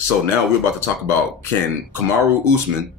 So now we're about to talk about, can Kamaru Usman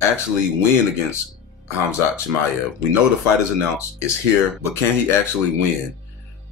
actually win against Khamzat Chimaev? We know the fight is announced, it's here, but can he actually win?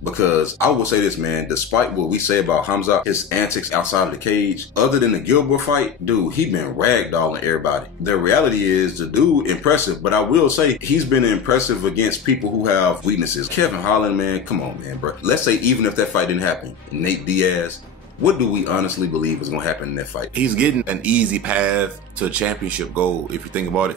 Because I will say this, man, despite what we say about Khamzat, his antics outside of the cage, other than the Gilbert fight, dude, he been ragdolling everybody. The reality is, the dude impressive, but I will say he's been impressive against people who have weaknesses. Kevin Holland, man, come on, man, bro. Let's say even if that fight didn't happen, Nate Diaz, what do we honestly believe is going to happen in that fight? He's getting an easy path to a championship goal. If you think about it,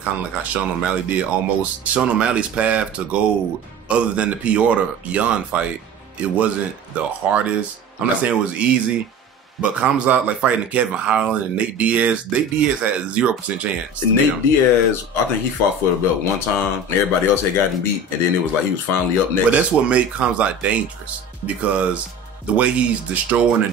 kind of like how Sean O'Malley did almost. Sean O'Malley's path to gold, other than the Piotr Jan fight, it wasn't the hardest. I'm not saying it was easy, but Khamzat, like fighting Kevin Holland and Nate Diaz had a 0% chance. And Nate Diaz, I think he fought for the belt one time. Everybody else had gotten beat, and then it was like he was finally up next. But that's what made Khamzat dangerous, because the way he's destroying and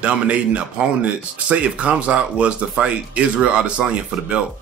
dominating opponents. Say if Khamzat was to fight Israel Adesanya for the belt,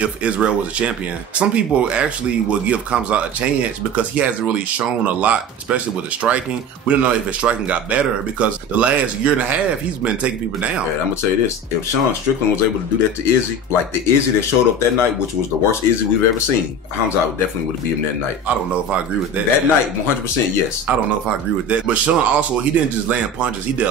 if Israel was a champion, some people actually will give Khamzat a chance because he hasn't really shown a lot, especially with the striking. We don't know if his striking got better because the last year and a half, he's been taking people down. Yeah, I'm going to tell you this. If Sean Strickland was able to do that to Izzy, like the Izzy that showed up that night, which was the worst Izzy we've ever seen, Khamzat definitely would have beat him that night. I don't know if I agree with that. That night, 100% yes. I don't know if I agree with that. But Sean also, he didn't just land punches. He did a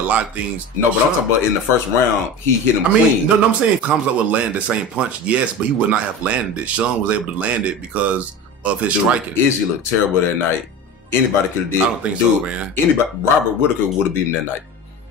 lot of things. No, but I'm talking about in the first round, he hit him clean. No, I'm saying if Khamzat would land the same punch, yes, but he would not have landed it. Sean was able to land it because of his striking. Izzy looked terrible that night. Anybody could have did. I don't think so, man. Anybody, Robert Whitaker would have beat him that night.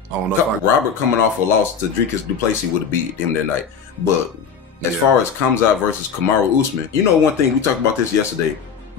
I don't know. Robert coming off a loss to Dricus Duplessis would have beat him that night. But as far as Khamzat versus Kamaru Usman, you know one thing, we talked about this yesterday,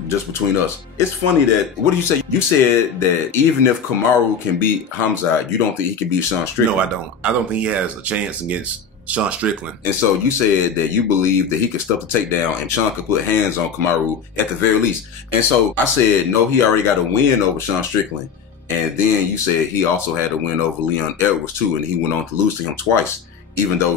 just between us. It's funny that, what did you say? You said that even if Kamaru can beat Khamzat, you don't think he can beat Sean Strickland? No, I don't. I don't think he has a chance against Sean Strickland. And so you said that you believe that he could stuff the takedown and Sean could put hands on Kamaru at the very least. And so I said, no, he already got a win over Sean Strickland. And then you said he also had a win over Leon Edwards too, and he went on to lose to him twice, even though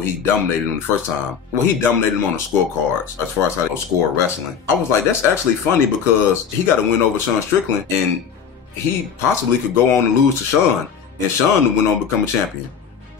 he dominated him the first time. Well, he dominated him on the scorecards as far as how they score wrestling. I was like, that's actually funny because he got a win over Sean Strickland and he possibly could go on to lose to Sean, and Sean went on to become a champion.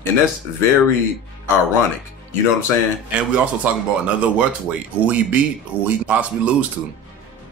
And that's very ironic. You know what I'm saying? And we also talking about another welterweight who he beat, who he possibly lose to.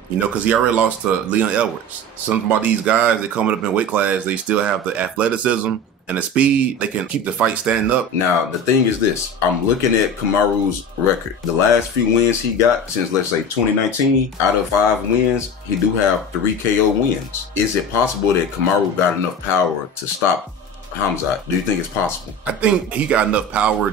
You know, because he already lost to Leon Edwards. Something about these guys, they coming up in weight class, they still have the athleticism and the speed. They can keep the fight standing up. Now, the thing is this. I'm looking at Kamaru's record. The last few wins he got since, let's say, 2019, out of 5 wins, he do have 3 KO wins. Is it possible that Kamaru got enough power to stop Khamzat? Do you think it's possible? I think he got enough power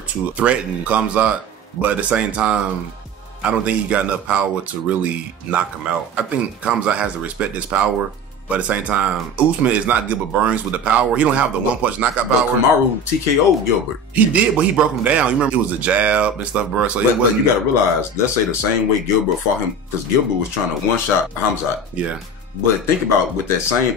to threaten Khamzat, but at the same time, I don't think he got enough power to really knock him out. I think Khamzat has to respect his power, but at the same time, Usman is not Gilbert Burns with the power. He don't have the one-punch knockout power. But Kamaru TKO'd Gilbert. He did, but he broke him down. You remember it was a jab and stuff, bro. So but you got to realize, let's say the same way Gilbert fought him, because Gilbert was trying to one-shot Khamzat. Yeah. But think about, with that same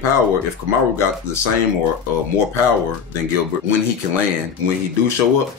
power, if Kamaru got the same or more power than Gilbert, when he can land, when he do show up,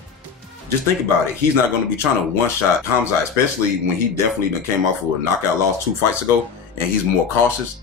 just think about it. He's not going to be trying to one-shot Khamzat, especially when he definitely came off of a knockout loss 2 fights ago, and he's more cautious.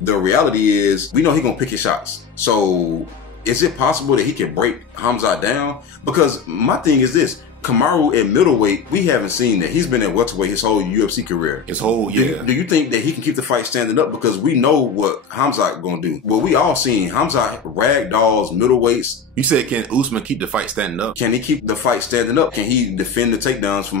The reality is, we know he's going to pick his shots. So is it possible that he can break Khamzat down? Because my thing is this. Kamaru at middleweight, we haven't seen that. He's been at welterweight his whole UFC career. His whole, yeah. Do you think that he can keep the fight standing up? Because we know what Khamzat going to do. Well, we all seen Khamzat ragdolls middleweights. You said, can Usman keep the fight standing up? Can he keep the fight standing up? Can he defend the takedowns from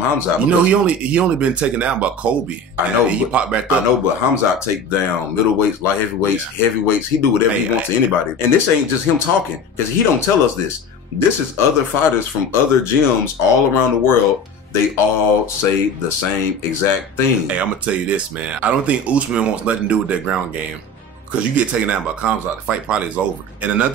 Khamzat? You know, he only been taken down by Kobe. I know. He popped back up. I know, but Khamzat take down middleweights, light heavyweights, heavyweights. He do whatever he wants to anybody. And this ain't just him talking, because he don't tell us this. This is other fighters from other gyms all around the world. They all say the same exact thing. Hey, I'm going to tell you this, man. I don't think Usman wants nothing to do with that ground game. Because you get taken down by Khamzat, the fight probably is over. And another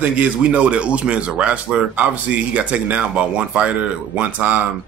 thing is, we know that Usman is a wrestler. Obviously, he got taken down by one fighter at one time.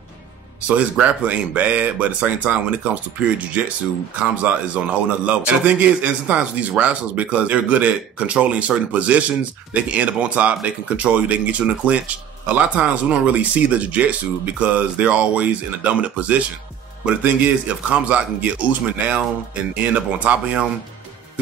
So his grappling ain't bad, but at the same time, when it comes to pure jiu-jitsu, Khamzat is on a whole nother level. And the thing is, and sometimes these wrestlers, because they're good at controlling certain positions, they can end up on top, they can control you, they can get you in the clinch. A lot of times we don't really see the jiu-jitsu because they're always in a dominant position. But the thing is, if Khamzat can get Usman down and end up on top of him,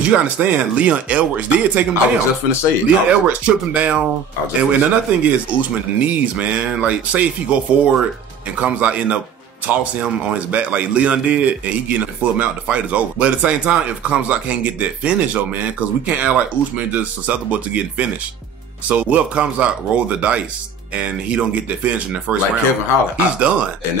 Because you gotta understand, Leon Edwards did take him down. I was just finna say it. Leon Edwards tripped him down. And another thing is Usman's knees, man. Like, say if he go forward and comes out, end up toss him on his back like Leon did, and he getting a full mount, the fight is over. But at the same time, if Khamzat can't get that finish, though, man, because we can't act like Usman just susceptible to getting finished. So what if Khamzat roll the dice and he don't get the finish in the first round? Like Kevin Holland, he's done. And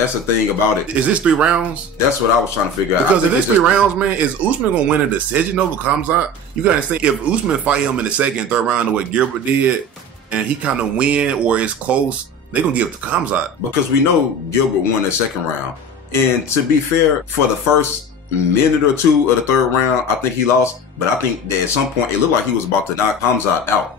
that's the thing about it. Is this 3 rounds? That's what I was trying to figure out. Because if it's 3 rounds, man, is Usman gonna win a decision over Khamzat? You gotta say, if Usman fight him in the second, third round the way Gilbert did, and he kind of win or it's close, they gonna give it to Khamzat. Because we know Gilbert won the second round. And to be fair, for the first minute or two of the third round, I think he lost. But I think that at some point, it looked like he was about to knock Khamzat out.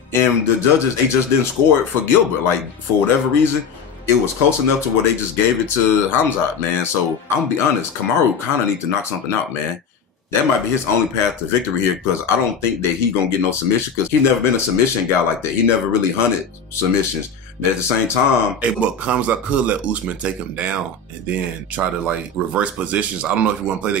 And the judges, they just didn't score it for Gilbert. Like, for whatever reason, it was close enough to where they just gave it to Khamzat, man. So, I'm going to be honest, Kamaru kind of need to knock something out, man. That might be his only path to victory here, because I don't think that he going to get no submission, because he never been a submission guy like that. He never really hunted submissions. But at the same time, hey, but Khamzat could let Usman take him down and then try to like reverse positions. I don't know if you want to play the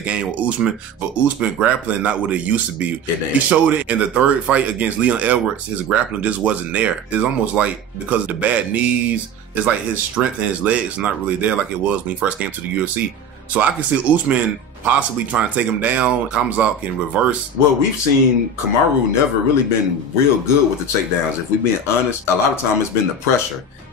game with Usman, but Usman grappling not what it used to be. He showed it in the third fight against Leon Edwards. His grappling just wasn't there. It's almost like because of the bad knees, it's like his strength and his legs not really there like it was when he first came to the UFC. So I can see Usman possibly trying to take him down. Khamzat can reverse. Well, we've seen Kamaru never really been real good with the takedowns. If we're being honest, a lot of time it's been the pressure.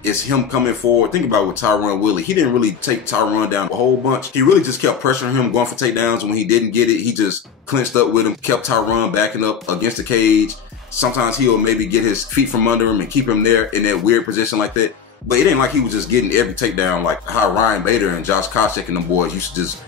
It's him coming forward. Think about with Tyron Woodley. He didn't really take Tyron down a whole bunch. He really just kept pressuring him, going for takedowns. And when he didn't get it, he just clinched up with him, kept Tyron backing up against the cage. Sometimes he'll maybe get his feet from under him and keep him there in that weird position like that. But it ain't like he was just getting every takedown like how Ryan Bader and Josh Koscheck and them boys used to just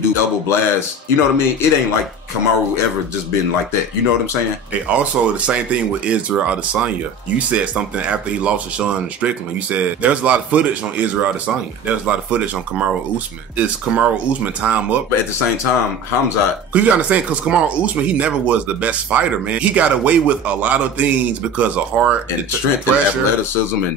do double blasts. You know what I mean? It ain't like Kamaru ever just been like that. You know what I'm saying? Hey, also the same thing with Israel Adesanya. You said something after he lost to Sean Strickland. You said there's a lot of footage on Israel Adesanya. There's a lot of footage on Kamaru Usman. Is Kamaru Usman time up? But at the same time, Khamzat, you gotta understand, because Kamaru Usman, he never was the best fighter, man. He got away with a lot of things because of heart and strength and athleticism and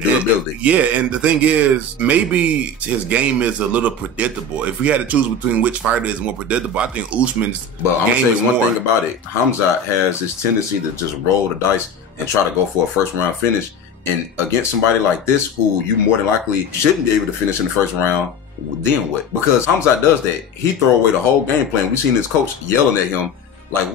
durability. Yeah, and the thing is, maybe his game is a little predictable. If we had to choose between which fighter is more predictable, I think Usman's game is more. One thing about it, Khamzat has this tendency to just roll the dice and try to go for a first round finish. And against somebody like this, who you more than likely shouldn't be able to finish in the first round, then what? Because Khamzat does that. He throw away the whole game plan. We seen his coach yelling at him, like,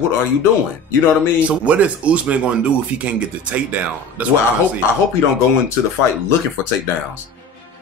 what are you doing? You know what I mean? So what is Usman going to do if he can't get the takedown? That's what I hope he don't go into the fight looking for takedowns.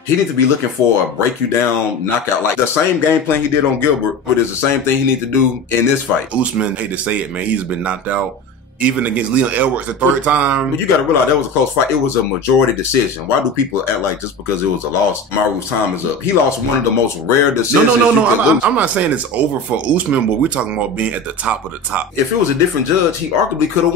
He needs to be looking for a break you down knockout. Like the same game plan he did on Gilbert, but it's the same thing he needs to do in this fight. Usman, hate to say it, man, he's been knocked out. Even against Leon Edwards the third time. But you got to realize that was a close fight. It was a majority decision. Why do people act like just because it was a loss, Kamaru's time is up? He lost one of the most rare decisions. No. I'm not saying it's over for Usman, but we're talking about being at the top of the top. If it was a different judge, he arguably could have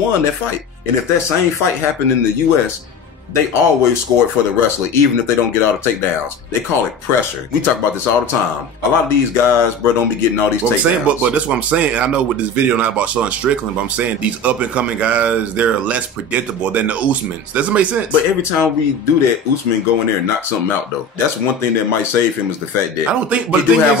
won that fight. And if that same fight happened in the U.S., they always score it for the wrestler, even if they don't get all the takedowns. They call it pressure. We talk about this all the time. A lot of these guys, bro, don't be getting all these takedowns. But that's what I'm saying. I know with this video not about Sean Strickland, but I'm saying these up-and-coming guys, they're less predictable than the Usmans. Doesn't make sense. But every time we do that, Usman go in there and knock something out, though. That's one thing that might save him is the fact that I don't think, but he do have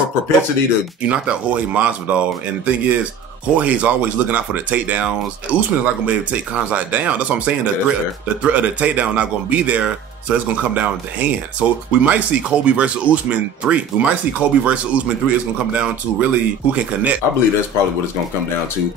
a propensity to... You knocked out Jorge Masvidal, and the thing is, Jorge's always looking out for the takedowns. Usman's not gonna be able to take Khamzat down. That's what I'm saying. The threat of the takedown not gonna be there, so it's gonna come down to hand. So we might see Kobe versus Usman 3. We might see Kobe versus Usman 3. It's gonna come down to really who can connect. I believe that's probably what it's gonna come down to.